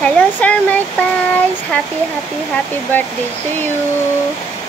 Hello, Sir Mike Pies! Happy birthday to you!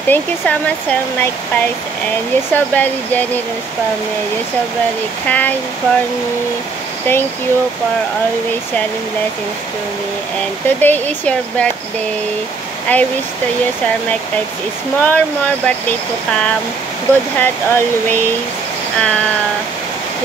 Thank you so much, Sir Mike Pies, and you're so very generous for me. You're so very kind for me. Thank you for always sharing blessings to me. And today is your birthday. I wish to you, Sir Mike Pies, is more birthday to come. Good health always.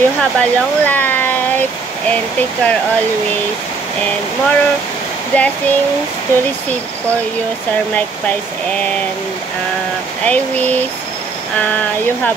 You have a long life and take care always. And more blessings to receive for you, Sir Mike Pies, and I wish you have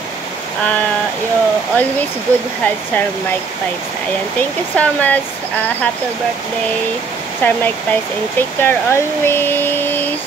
you always good health, Sir Mike Pies. Ayan, thank you so much. Happy birthday, Sir Mike Pies, and take care always.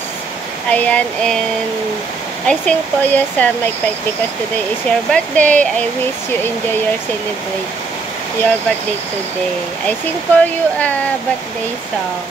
Ayan, and I sing for you, Sir Mike Pies, because today is your birthday. I wish you enjoy your celebration. Your birthday today. I sing for you a birthday song.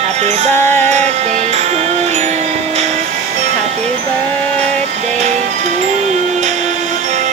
Happy birthday to you. Happy birthday to you.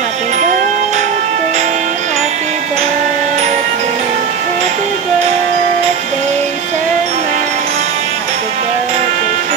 Happy birthday, happy birthday, happy birthday, Sir Mike. Happy birthday to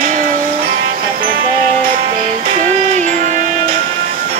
you. Happy birthday to you.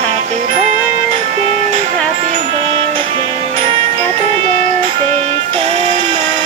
Happy birthday, happy birthday, happy birthday, Sir Mike.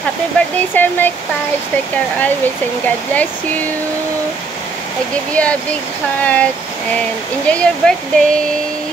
Happy birthday, Sir Mike Pies. Take care always and God bless you. I give you a big heart and enjoy your birthday.